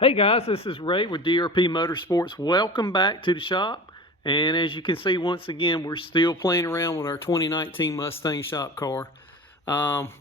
Hey guys, this is Ray with DRP Motorsports. Welcome back to the shop. And as you can see, once again, we're still playing around with our 2019 Mustang shop car.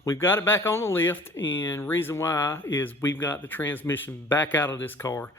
We've got it back on the lift, and reason why is we've got the transmission back out of this car.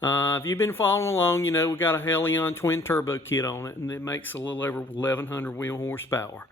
If you've been following along, you know we got a Helion twin turbo kit on it, and it makes a little over 1,100 wheel horsepower.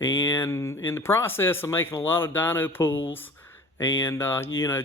And in the process of making a lot of dyno pulls and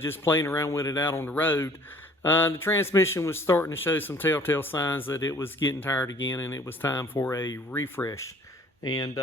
just playing around with it out on the road, the transmission was starting to show some telltale signs that it was getting tired again and it was time for a refresh. And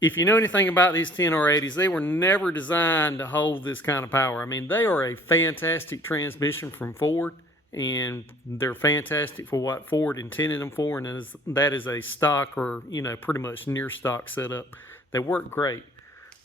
if you know anything about these 10R80s, they were never designed to hold this kind of power. I mean, they are a fantastic transmission from Ford, and they're fantastic for what Ford intended them for, and that is a stock or pretty much near stock setup. They work great.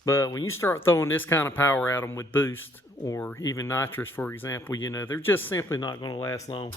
But when you start throwing this kind of power at them with boost or even nitrous, for example, they're just simply not going to last long.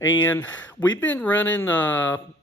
And we've been running the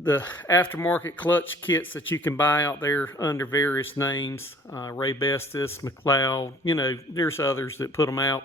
aftermarket clutch kits that you can buy out there under various names, Ray Bestis, McLeod, there's others that put them out.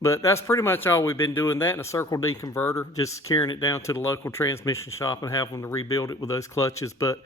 But that's pretty much all we've been doing, that and a Circle D converter, just carrying it down to the local transmission shop and having them to rebuild it with those clutches. But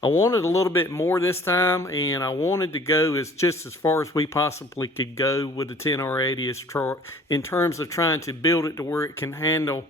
I wanted a little bit more this time, and I wanted to go just as far as we possibly could go with the 10R80 in terms of trying to build it to where it can handle,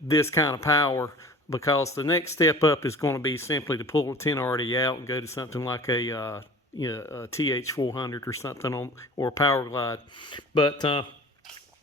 this kind of power, because the next step up is going to be simply to pull the 10R80 out and go to something like a TH400 or something or a Power Glide. But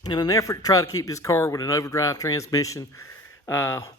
in an effort to try to keep this car with an overdrive transmission,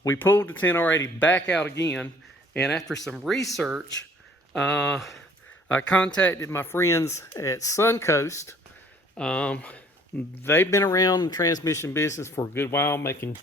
we pulled the 10R80 back out again. And after some research, I contacted my friends at Suncoast. They've been around the transmission business for a good while, making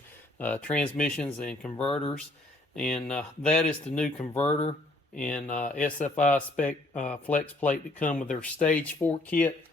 transmissions and converters. And that is the new converter and SFI spec flex plate that come with their Stage 4 kit.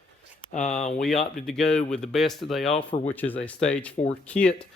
We opted to go with the best that they offer, which is a Stage 4 kit,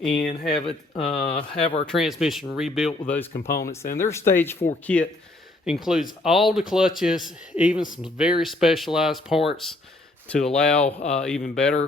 and have our transmission rebuilt with those components. And their Stage 4 kit includes all the clutches, even some very specialized parts to allow even better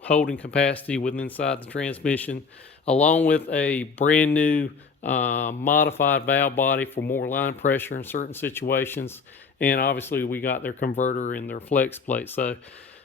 holding capacity inside the transmission, along with a brand new modified valve body for more line pressure in certain situations. And obviously we got their converter and their flex plate. So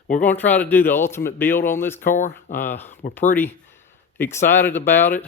we're going to try to do the ultimate build on this car. We're pretty excited about it.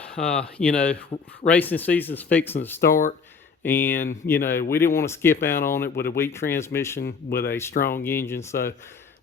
Racing season's fixing to start, and we didn't want to skip out on it with a weak transmission with a strong engine. So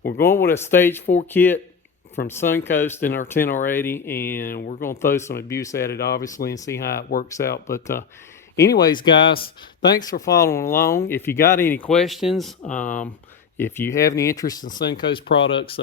we're going with a Stage 4 kit from Suncoast in our 10R80, and we're going to throw some abuse at it, obviously, and see how it works out. But anyways, guys, thanks for following along. If you got any questions, if you have any interest in Suncoast products,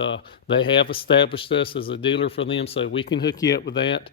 they have established us as a dealer for them, so we can hook you up with that.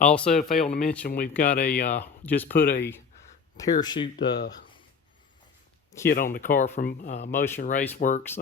Also, failed to mention, we've got just put a parachute kit on the car from Motion Raceworks.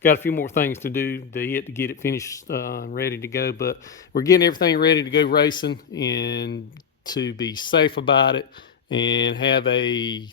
Got a few more things to do to get it finished and ready to go, but we're getting everything ready to go racing and to be safe about it and have a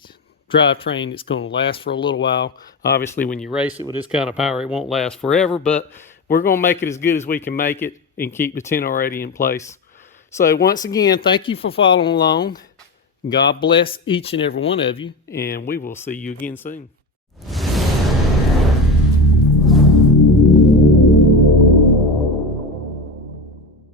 drivetrain that's going to last for a little while. Obviously, when you race it with this kind of power, it won't last forever, but we're going to make it as good as we can make it and keep the 10R80 in place. So once again, thank you for following along. God bless each and every one of you, and we will see you again soon.